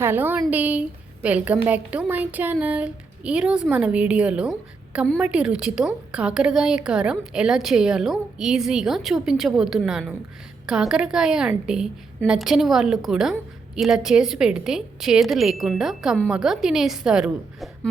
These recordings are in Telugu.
హలో అండి, welcome back to my channel. ఈరోజు మన వీడియోలో కమ్మటి రుచితో కాకరకాయ కారం ఎలా చేయాలో ఈజీగా చూపించబోతున్నాను. కాకరకాయ అంటే నచ్చని వాళ్ళు కూడా ఇలా చేసి పెడితే చేదు లేకుండా కమ్మగా తినేస్తారు.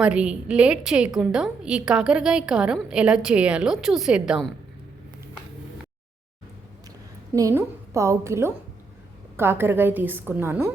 మరి లేట్ చేయకుండా ఈ కాకరకాయ కారం ఎలా చేయాలో చూసేద్దాం. నేను పావు కిలో కాకరకాయ తీసుకున్నాను.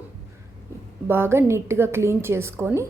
బాగా నీట్గా క్లీన్ చేసుకొని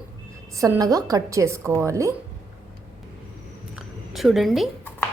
సన్నగా కట్ చేసుకోవాలి. చూడండి,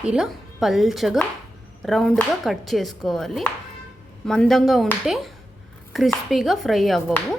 ఇలా పల్చగా రౌండ్గా కట్ చేసుకోవాలి. మందంగా ఉంటే క్రిస్పీగా ఫ్రై అవ్వవు.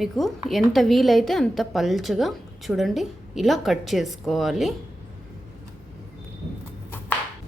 మీకు ఎంత వీలైతే అంత పల్చగా చూడండి ఇలా కట్ చేసుకోవాలి.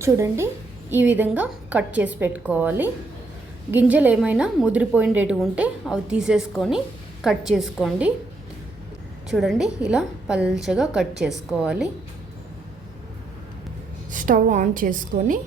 చూడండి, ఈ విధంగా కట్ చేసి పెట్టుకోవాలి. గింజలు ఏమైనా ముదిరిపోయిండేటివి ఉంటే అవి తీసేసుకొని కట్ చేసుకోండి. చూడండి, ఇలా పల్చగా కట్ చేసుకోవాలి. స్టవ్ ఆన్ చేసుకొని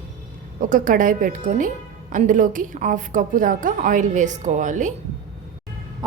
ఒక కడాయి పెట్టుకొని అందులోకి 1/2 కప్పు దాకా ఆయిల్ వేసుకోవాలి.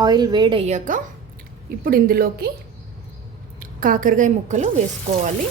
ఆయిల్ వేడయ్యాక ఇప్పుడు ఇందులోకి కాకరకాయ ముక్కలు వేసుకోవాలి.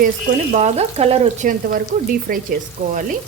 వేసుకొని బాగా కలర్ వచ్చేంత వరకు డీప్ ఫ్రై చేసుకోవాలి.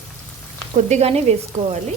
కొద్దిగానే వేసుకోవాలి,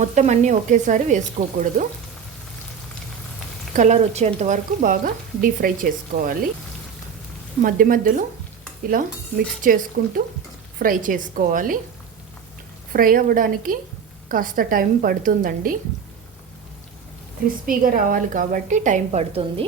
మొత్తం అన్నీ ఒకేసారి వేసుకోకూడదు. కలర్ వచ్చేంత వరకు బాగా డీప్ ఫ్రై చేసుకోవాలి. మధ్య మధ్యలో ఇలా మిక్స్ చేసుకుంటూ ఫ్రై చేసుకోవాలి. ఫ్రై అవ్వడానికి కాస్త టైం పడుతుందండి. క్రిస్పీగా రావాలి కాబట్టి టైం పడుతుంది.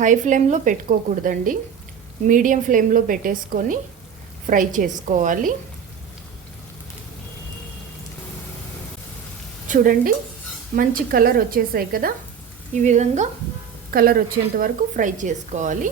హై ఫ్లేమ్లో పెట్టుకోకూడదండి, మీడియం ఫ్లేమ్లో పెట్టేసుకొని ఫ్రై చేసుకోవాలి. చూడండి, మంచి కలర్ వచ్చేసాయి కదా. ఈ విధంగా కలర్ వచ్చేంత వరకు ఫ్రై చేసుకోవాలి.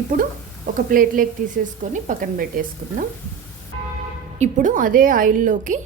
ఇప్పుడు ఒక ప్లేట్లోకి తీసేసుకొని పక్కన పెట్టేసుకుందాం. ఇప్పుడు అదే ఆయిల్లోకి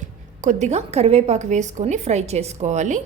కొద్దిగా కరివేపాకు వేసుకొని ఫ్రై చేసుకోవాలి.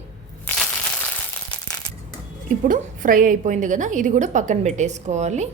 ఇప్పుడు ఫ్రై అయిపోయింది కదా, ఇది కూడా పక్కన పెట్టేసుకోవాలి.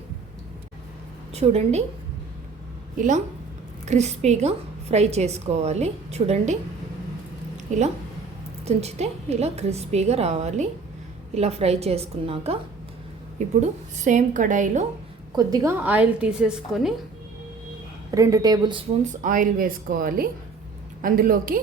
చూడండి, ఇలా క్రిస్పీగా ఫ్రై చేసుకోవాలి. చూడండి, ఇలా తుంచితే ఇలా క్రిస్పీగా రావాలి. ఇలా ఫ్రై చేసుకున్నాక ఇప్పుడు సేమ్ కడాయిలో కొద్దిగా ఆయిల్ తీసేసుకొని 2 టేబుల్ స్పూన్స్ ఆయిల్ వేసుకోవాలి. అందులోకి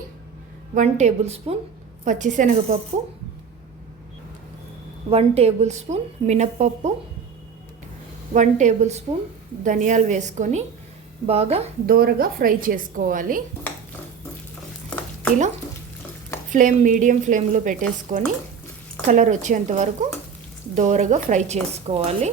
1 టేబుల్ స్పూన్ పచ్చిశనగపప్పు, 1 టేబుల్ స్పూన్ మినప్పప్పు, 1 టేబుల్ స్పూన్ ధనియాలు వేసుకొని బాగా దోరగా ఫ్రై చేసుకోవాలి. ఇలా మీడియం ఫ్లేమ్లో పెట్టేసుకొని కలర్ వచ్చేంత వరకు దోరగా ఫ్రై చేసుకోవాలి.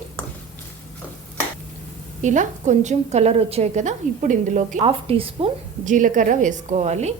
ఇలా కొంచెం కలర్ వచ్చాయి కదా, ఇప్పుడు ఇందులోకి 1/2 టీ స్పూన్ జీలకర్ర వేసుకోవాలి.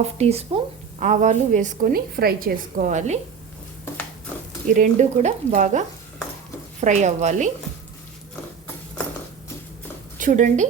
1/2 టీ స్పూన్ ఆవాలు వేసుకొని ఫ్రై చేసుకోవాలి. ఈ రెండు కూడా బాగా ఫ్రై అవ్వాలి. చూడండి,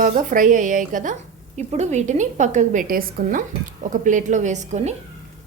బాగా ఫ్రై అయ్యాయి కదా. ఇప్పుడు వీటిని పక్కకు పెట్టేసుకుందాం. ఒక ప్లేట్లో వేసుకొని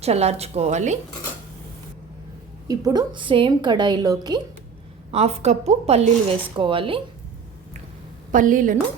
చల్లార్చుకోవాలి. ఇప్పుడు సేమ్ కడాయిలోకి 1/2 కప్పు పల్లీలు వేసుకోవాలి. పల్లీలను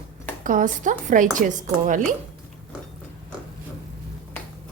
కాస్త ఫ్రై చేసుకోవాలి.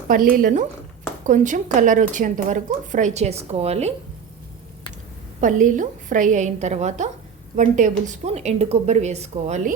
పల్లీలను కొంచెం కలర్ వచ్చేంత వరకు ఫ్రై చేసుకోవాలి. పల్లీలు ఫ్రై అయిన తర్వాత 1 టేబుల్ స్పూన్ ఎండు కొబ్బరి వేసుకోవాలి.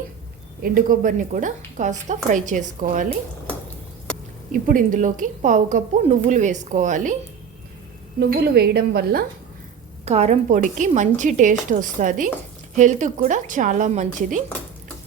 ఎండు కొబ్బరిని కూడా కాస్త ఫ్రై చేసుకోవాలి. ఇప్పుడు ఇందులోకి 1/2 కప్పు నువ్వులు వేసుకోవాలి. నువ్వులు వేయడం వల్ల కారం పొడికి మంచి టేస్ట్ వస్తుంది, హెల్త్కి కూడా చాలా మంచిది.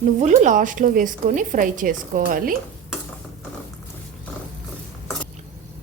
నువ్వులు లాస్ట్లో వేసుకొని ఫ్రై చేసుకోవాలి.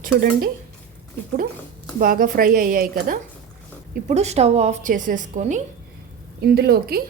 చూడండి, ఇప్పుడు బాగా ఫ్రై అయ్యాయి కదా. ఇప్పుడు స్టవ్ ఆఫ్ చేసేసుకొని ఇందులోకి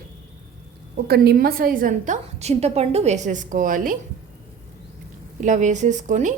ఒక నిమ్మ సైజ్ అంతా చింతపండు వేసేసుకోవాలి. ఇలా వేసేసుకొని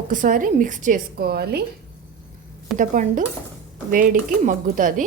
ఒకసారి మిక్స్ చేసుకోవాలి. చింతపండు వేడికి మగ్గుతుంది.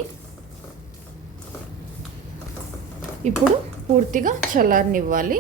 ఇప్పుడు పూర్తిగా చల్లారనివ్వాలి.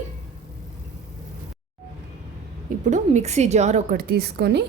ఇప్పుడు మిక్సీ జార్ ఒకటి తీసుకొని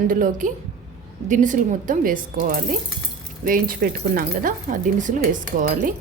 అందులోకి దినుసులు మొత్తం వేసుకోవాలి. వేయించి పెట్టుకున్నాం కదా, ఆ దినుసులు వేసుకోవాలి.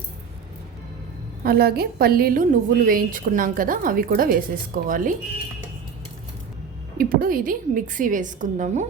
అలాగే పల్లీలు నువ్వులు వేయించుకున్నాం కదా, అవి కూడా వేసేసుకోవాలి. ఇప్పుడు ఇది మిక్సీ వేసుకుందాము.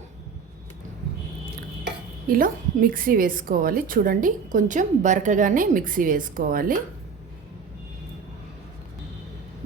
ఇలా మిక్సీ వేసుకోవాలి. చూడండి, కొంచెం బరకగానే మిక్సీ వేసుకోవాలి.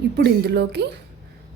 ఇప్పుడు ఇందులోకి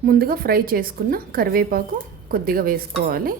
ముందుగా ఫ్రై చేసుకున్న కరివేపాకు కొద్దిగా వేసుకోవాలి.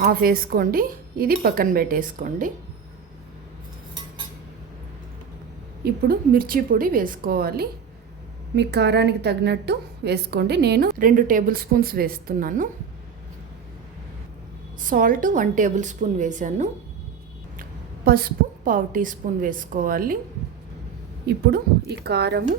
హాఫ్ వేసుకోండి, ఇది పక్కన పెట్టేసుకోండి. ఇప్పుడు మిర్చి పొడి వేసుకోవాలి. మీ కారానికి తగినట్టు వేసుకోండి. నేను 2 టేబుల్ స్పూన్స్ వేస్తున్నాను. సాల్ట్ 1 టేబుల్ స్పూన్ వేసాను. పసుపు 1/2 టీ స్పూన్ వేసుకోవాలి. ఇప్పుడు ఈ కారము,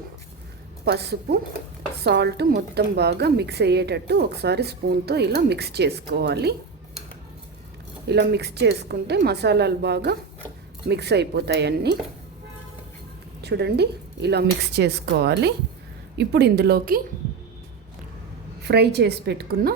పసుపు, సాల్ట్ మొత్తం బాగా మిక్స్ అయ్యేటట్టు ఒకసారి స్పూన్తో ఇలా మిక్స్ చేసుకోవాలి. ఇలా మిక్స్ చేసుకుంటే మసాలాలు బాగా మిక్స్ అయిపోతాయి అన్నీ. చూడండి, ఇలా మిక్స్ చేసుకోవాలి. ఇప్పుడు ఇందులోకి ఫ్రై చేసి పెట్టుకున్న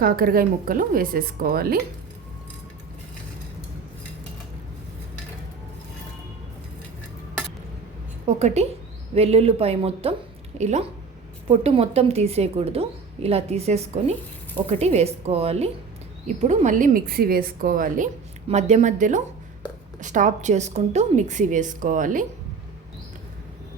కాకరకాయ ముక్కలు వేసేసుకోవాలి. ఒకటి వెల్లుల్లిపాయ మొత్తం ఇలా పొట్టు మొత్తం తీసేయకూడదు, ఇలా తీసేసుకొని ఒకటి వేసుకోవాలి. ఇప్పుడు మళ్ళీ మిక్సీ వేసుకోవాలి. మధ్య మధ్యలో స్టాప్ చేసుకుంటూ మిక్సీ వేసుకోవాలి.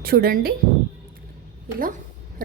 చూడండి, ఇలా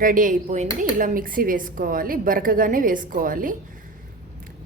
రెడీ అయిపోయింది. ఇలా మిక్సీ వేసుకోవాలి, బరకగానే వేసుకోవాలి.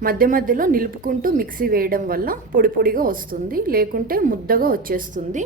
మధ్య మధ్యలో నిలుపుకుంటూ మిక్సీ వేయడం వల్ల పొడి పొడిగా వస్తుంది, లేకుంటే ముద్దగా వచ్చేస్తుంది.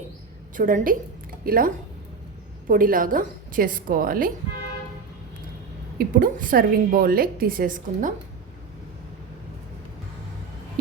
చూడండి, ఇలా పొడిలాగా చేసుకోవాలి. ఇప్పుడు సర్వింగ్ బౌల్లోకి తీసేసుకుందాం.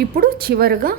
ఇప్పుడు చివరగా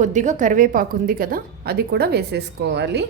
కొద్దిగా కరివేపాకు ఉంది కదా, అది కూడా వేసేసుకోవాలి.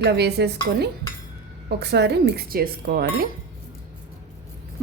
ఇలా వేసేసుకొని ఒకసారి మిక్స్ చేసుకోవాలి.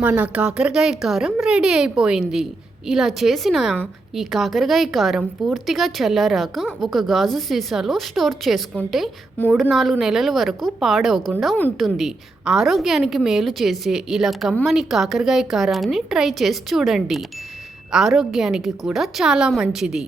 మన కాకరకాయ కారం రెడీ అయిపోయింది. ఇలా చేసిన ఈ కాకరకాయ కారం పూర్తిగా చల్లారాక ఒక గాజు సీసాలో స్టోర్ చేసుకుంటే 3-4 నెలల వరకు పాడవకుండా ఉంటుంది. ఆరోగ్యానికి మేలు చేసే ఇలా కమ్మని కాకరకాయ కారాన్ని ట్రై చేసి చూడండి. ఆరోగ్యానికి కూడా చాలా మంచిది.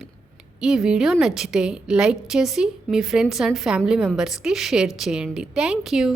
ఈ వీడియో నచ్చితే లైక్ చేసి మీ ఫ్రెండ్స్ అండ్ ఫ్యామిలీ మెంబర్స్కి షేర్ చేయండి. Thank you.